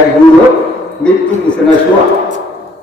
এক বুড়ো মৃত্যুর বিছানায় শোয়া,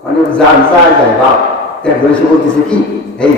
মানে যার যায় যায় বাপ, একবার এসে বলতেছে কি, এই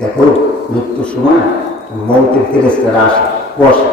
দেখো মৃত্যুর সময় মৌতের ফেরেশতারা আসে বসে,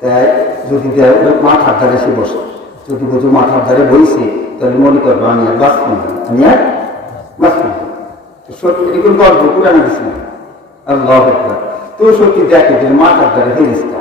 তাই যদি মাথার ধারে এসে বসে, যদি বলছো মাথার ধারে বইছে তাহলে মনে করবো আমি আর বাঁচতাম না, আমি আর বাঁচতাম না। সত্যি এরকম গল্প পুরানো দিচ্ছি না, আল্লাহ আকবার। তো সত্যি দেখে যে মাথার ধারে ফেরেশতা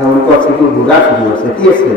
এমন করছে, কেউ ঘুরা শুরু করছে, কি আছে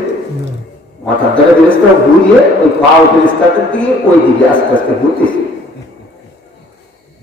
মাথার ধারে ফেরেশতা ঘুরিয়ে ওই পাও ফেরেশতাদের দিকে ওই দিকে আস্তে আস্তে ঘুরতেছে।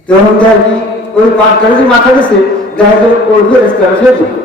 তখন দেখা কি ওই পাঁচটা যে মাথা গেছে, দেখা গেল ওই ফেরেশতারা শেষ হলো,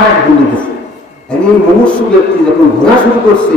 আর ঘুরে গেছে। এই মনুষ্য ব্যক্তি যখন ঘোরা শুরু করছে,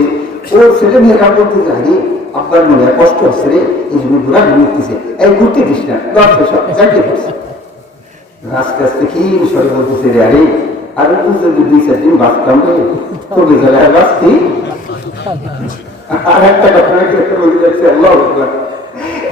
ওর ছেলে মেয়েরা বলতে যায় আব্বার মনে হয় কষ্ট হচ্ছে রে, এই জন্য ঘোরা ঘুরতেছে, এই ঘুরতে দিস না, দশে সব চাইতে পারছে। আস্তে আস্তে কি সরে বলতেছে রে, আরে আরে তুই যদি 2-4 দিন বাঁচতাম রে, তোকে যারা আর বাঁচতি। আর একটা ঘটনা বলে যাচ্ছে, আল্লাহ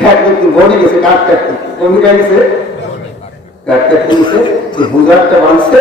এক ব্যক্তি বনে গেছে কাঠ কাটতে, বমিটা গেছে কাঠ কাটতে গেছে, বোঝাটা বাঁধছে,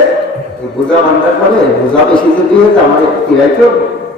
বোঝা বান্ধার পরে বোঝা বেশি যদি হয়েছে আমার কিরাইতো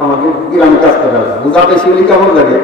আমাকে গ্রামে কাজ করা হচ্ছে, বোঝা বেশি হলে কেমন লাগে,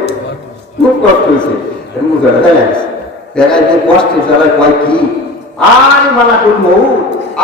খুব কষ্ট হয়েছে। বোঝাটা দেখা গেছে, দেখা যায় কষ্টের জ্বালায় কয় কি আর মালা করবো,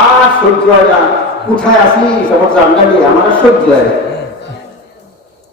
আর সহ্য হয় না, কোথায় আসিস আমার জানলা নিয়ে, আমার আর সহ্য হয় না।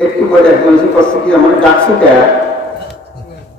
একটু পরে একজন এসে করছে কি, আমার ডাকছো কে,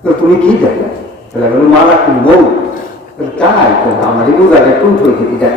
তো তুমি কি দেখো, তাহলে বলো মালা করবো, তাই তো আমারই বোঝাটা টুট হয়েছে কি দেখ।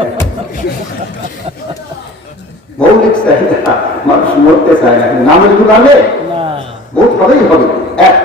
মৌলিক চাহিদা মানুষ মরতে চায় না, কিন্তু নামের দোকানে বহুত হবেই হবে এক,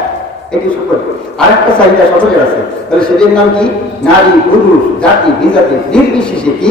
এটি সকল। আর একটা চাহিদা সকলের আছে, তাহলে সেটির নাম কি, নারী পুরুষ জাতি বিজাতি নির্বিশেষে কি,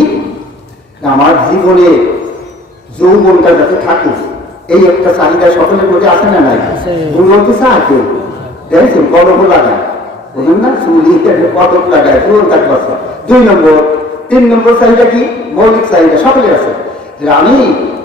আমার জীবনে যৌবনটা যাতে থাকে, এই একটা চাহিদা সকলের মধ্যে আছে না নাই? উন্নতি চায় কেউ, দেখেছেন কলম লাগায়, বুঝলেন না, চুলি পদক লাগায়, পুরো থাকবে। 2 নম্বর 3 নম্বর চাহিদা কি, মৌলিক চাহিদা সকলের আছে, যে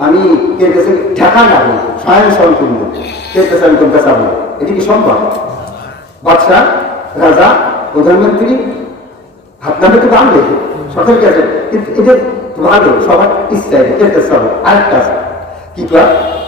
আমি কে কাছে ঢাকা যাবো, স্বয়ংসন করবো, কে কাছে আমি কোনটা চাবো, এটি কি সম্ভব? বাদশা, রাজা, প্রধানমন্ত্রী হাত নামে তো বাড়বে সকলের কাছে, কিন্তু এদের ভালো সবার ইচ্ছা, কে কাছে চাবো। আরেকটা আছে কি,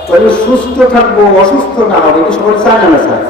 তাহলে সুস্থ থাকবো, অসুস্থ না হবে, এটি সকলে চায় না চায়,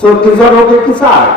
সর্দি জ্বর হবে কি চায়,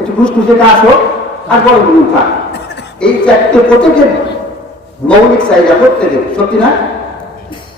একটু খুশখুশে কাজ হোক আর বড় গুলো থাক, এই 4টে প্রত্যেকের মৌলিক চাহিদা প্রত্যেকের, সত্যি না?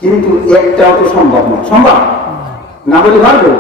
কিন্তু একটাও তো সম্ভব নয়, সম্ভব না বলে পারবো,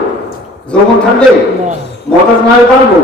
যৌবন থাকবে মতাজ না হয়ে পারবো,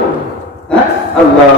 হ্যাঁ আল্লাহ।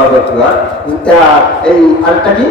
এই আরেকটা কি,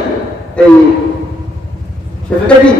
এই সেটা কি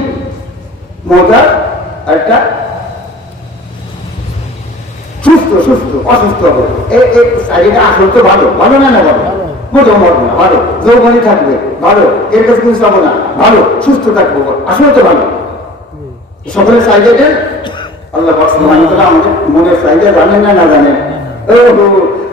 মজা, একটা সুস্থ সুস্থ অসুস্থ হবে, এই চাহিদা আসল তো ভালো, ভালো না না ভালো, মোটেও মরবো না ভালো, যৌবনই থাকবে ভালো, এর কাছে কিছু যাবো না ভালো, সুস্থ থাকবো আসলে তো ভালো। সকলের চাহিদা আল্লাহ আমাদের মনের চাহিদা জানেন না, না জানেন?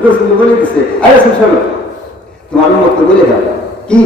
রসুল বলে দিচ্ছে, আরে শোনো তোমার মত বলে দাও কি,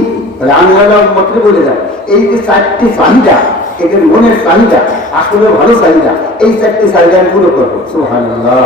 আমি মত বলে দাও, এই যে 4টি চাহিদা, এদের মনের চাহিদা আসলে ভালো চাহিদা, এই 4টি চাহিদা আমি পুরো করবো। সুবহানাল্লাহ,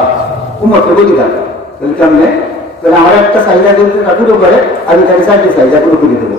উম্মতকে বলে দাও, তাহলে কেমনে, তাহলে আমার একটা চাহিদা যদি পুরো করে, আমি তাকে 4টি চাহিদা পুরো করে দেবো।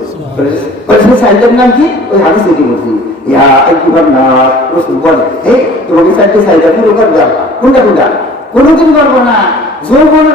চাহিদার নাম কি, ওই হাদিসে কি বলছি, ইয়া আইয়ুহান নাস, রাসূল বলে, হে তোমাকে 4টি চাহিদা পুরো করবে। কোনটা কোনটা? কোনোদিন করবো না, যৌবন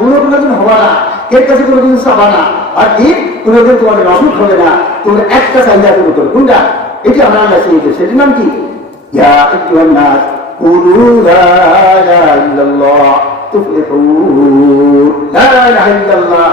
বুড়ো কোনোদিন হবা না, এর কাছে কোনোদিন চাবা না, আর কি কোনোদিন তোমাদের অসুখ হবে না, তোমার একটা চাহিদা পুরো করবে। কোনটা? এটি আমরা আল্লাহ শিখিয়েছে, সেটির নাম কি, ইয়া আইয়ুহান নাস কুলু লা ইলাহা ইল্লাল্লাহ তুফলিহুন, লা ইলাহা ইল্লাল্লাহ,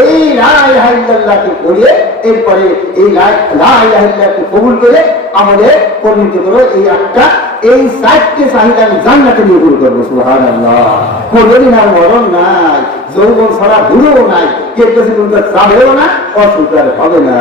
এই লা ইলাহা ইল্লাল্লাহকে পড়ে এরপরে এই লা ইলাহা ইল্লাল্লাহকে কবুল করে আমাদের পরিণত করো এই একটা, এই 4টি চাহিদা আমি জান্নাতে নিয়ে পুরো করবো। সুবহানাল্লাহ, কোনদিন আর মরণ নাই, যৌবন ছাড়া বুড়ো নাই, এর কাছে কোনো চাবেও না, অসুখ আর হবে না।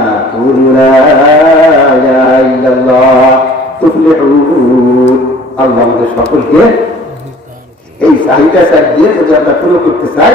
আল্লাহ আমাদের সকলকে এই চাহিদা দিয়ে যদি আমরা পুরো করতে চাই।